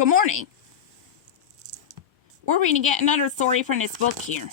Good morning. We're reading yet another story from this book here.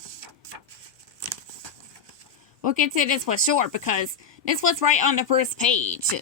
We'll get to this one short because this was right on the first page.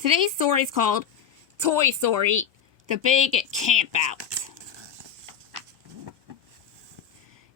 Today's story is called Toy Story, The Big Campout.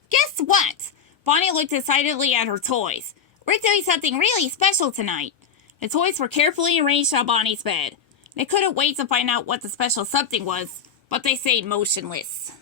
Guess what? Bonnie looked excitedly at her toys. We're doing something really special tonight. The toys were carefully arranged on Bonnie's bed. They couldn't wait to find out what the special something was, but they stayed motionless.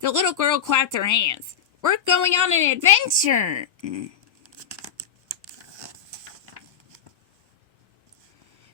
The little girl clapped her hands. We're going on an adventure!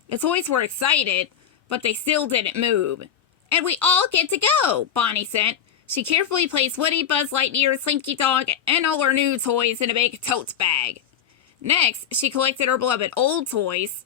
The toys were excited, but they still didn't move. And we all get to go, Bonnie said. She carefully placed Woody, Buzz Lightyear, Slinky Dog, and all her new toys in a big tote bag. Next, she collected her beloved old toys,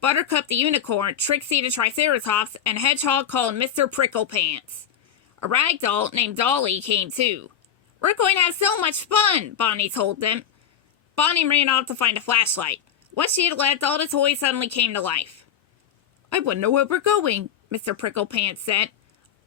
Buttercup the Unicorn, Trixie the Triceratops, and a hedgehog called Mr. Pricklepants. A rag doll named Dolly came too. We're going to have so much fun, Bonnie told them. Bonnie ran off to find a flashlight. Once she had left, all the toys suddenly came to life. I wouldn't know where we're going, Mr. Pricklepants said.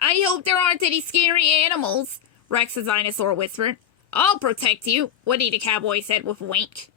I hope there aren't any scary animals, Rex the dinosaur whispered. I'll protect you, Woody the cowboy said with a wink.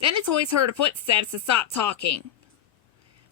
Then the toys heard footsteps and stopped talking.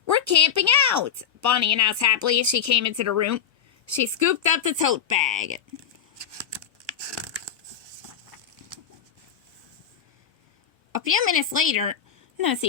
We're camping out, Bonnie announced happily as she came into the room. She scooped up the tote bag. A few minutes later,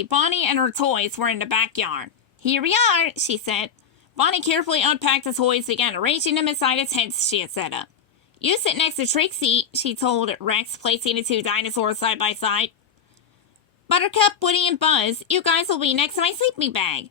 Bonnie and her toys were in the backyard. Here we are, she said. Bonnie carefully unpacked the toys and began arranging them inside the tents she had set up. You sit next to Trixie, she told Rex, placing the two dinosaurs side by side. Buttercup, Woody, and Buzz, you guys will be next to my sleeping bag.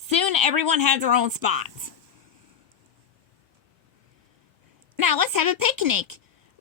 Soon everyone had their own spots. Now let's have a picnic.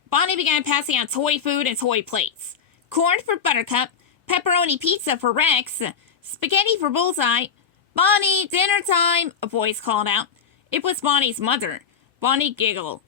Bonnie began passing out toy food and toy plates. Corn for Buttercup, pepperoni pizza for Rex, spaghetti for Bullseye. Bonnie, dinner time, a voice called out. It was Bonnie's mother. Bonnie giggled.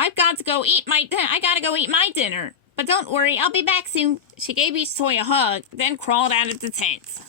I gotta go eat my dinner. But don't worry, I'll be back soon. She gave each toy a hug, then crawled out of the tent.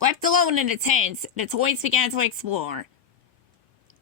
Left alone in the tent, the toys began to explore.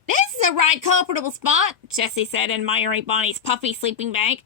This is a right comfortable spot, Jessie said, admiring Bonnie's puffy sleeping bag.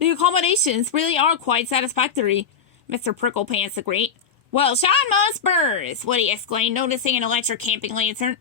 The accommodations really are quite satisfactory, Mr. Pricklepants agreed. Well, shine my spurs, Woody exclaimed, noticing an electric camping lantern.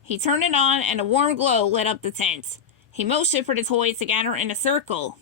He turned it on, and a warm glow lit up the tent. He motioned for the toys to gather in a circle.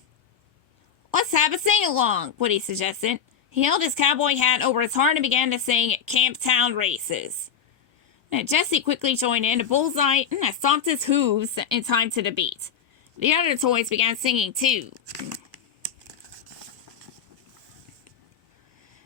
Let's have a sing-along, Woody suggested. He held his cowboy hat over his heart and began to sing Camptown Races. Now, Jessie quickly joined in. Bullseye stomped his hooves in time to the beat. The other toys began singing too.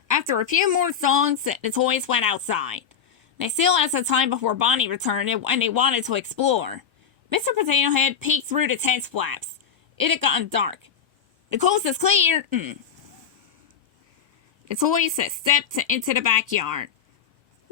After a few more songs, the toys went outside. They still had some time before Bonnie returned and they wanted to explore. Mr. Potato Head peeked through the tent flaps. It had gotten dark. The coast is clear. The toys stepped into the backyard.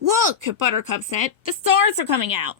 Look, Buttercup said. The stars are coming out.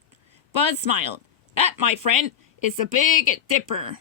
Buzz smiled. That, my friend, is the Big Dipper.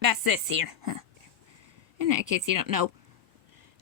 That's this here. In that case, you don't know.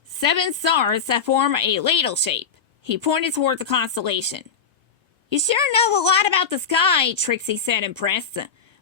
7 stars that form a ladle shape. He pointed toward the constellation. You sure know a lot about the sky, Trixie said, impressed.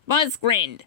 Buzz grinned.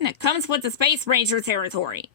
That comes with the Space Ranger territory.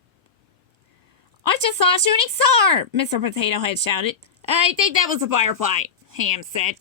I just saw a shooting star, Mr. Potato Head shouted. I think that was a firefly, Ham said.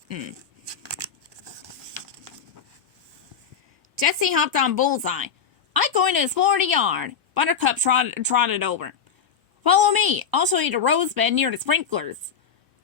Jessie hopped on Bullseye. I'm going to explore the yard. Buttercup trotted over. Follow me. I'll show you the rose bed near the sprinklers.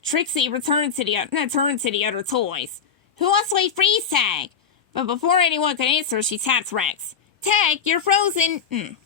Trixie turned to the other toys. Who wants to play freeze tag? But before anyone could answer, she tapped Rex. Tag, you're frozen.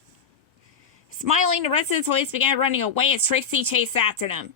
Smiling, the rest of the toys began running away as Trixie chased after them.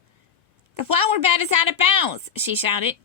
The flower bed is out of bounds, she shouted.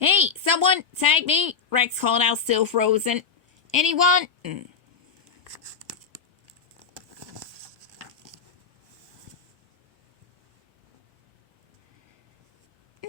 Hey, someone, tag me, Rex called out, still frozen. Anyone?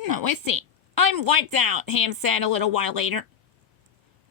No, let's see. I'm wiped out, Ham said a little while later.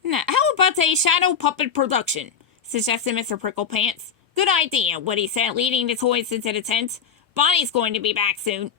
Now, how about a shadow puppet production? Suggested Mr. Pricklepants. Good idea, Woody said, leading the toys into the tent. Bonnie's going to be back soon.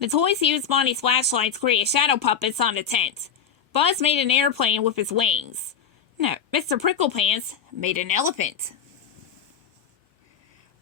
The toys used Bonnie's flashlight to create shadow puppets on the tent. Buzz made an airplane with his wings. No, Mr. Pricklepants made an elephant.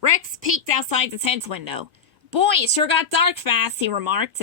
Rex peeked outside the tent window. Boy, it sure got dark fast, he remarked.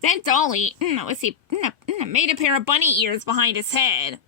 Then Dolly, made a pair of bunny ears behind his head.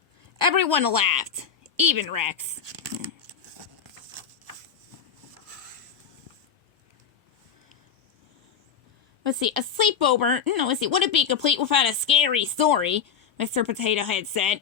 Everyone laughed, even Rex. A sleepover, wouldn't be complete without a scary story, Mr. Potato Head said.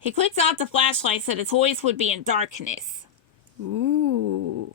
He clicked off the flashlight so the toys would be in darkness. Ooh.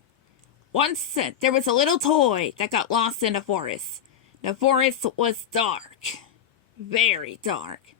Once there was a little toy that got lost in the forest. The forest was dark. Very dark.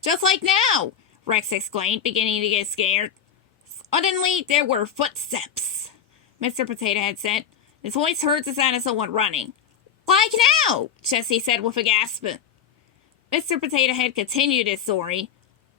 Just like now, Rex exclaimed, beginning to get scared. Suddenly, there were footsteps, Mr. Potato Head said. The toys heard the sound of someone running. Like now, Jessie said with a gasp. Mr. Potato Head continued his story.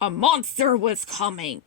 A monster was coming.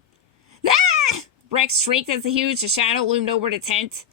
Ah! Rex shrieked as a huge shadow loomed over the tent.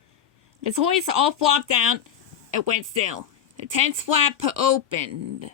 The toys all flopped down and went still. The tent's flap opened.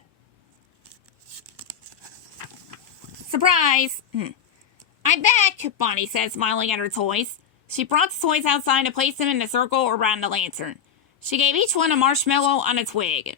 Surprise! I'm back, Bonnie said, smiling at her toys. She brought the toys outside and placed them in a circle around the lantern. She gave each one a marshmallow on a twig.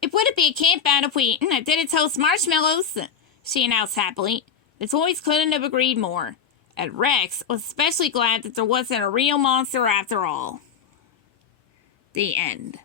It wouldn't be a campout if we didn't toast marshmallows, she announced happily. The toys couldn't have agreed more. And Rex was especially glad that there wasn't a real monster after all. The end.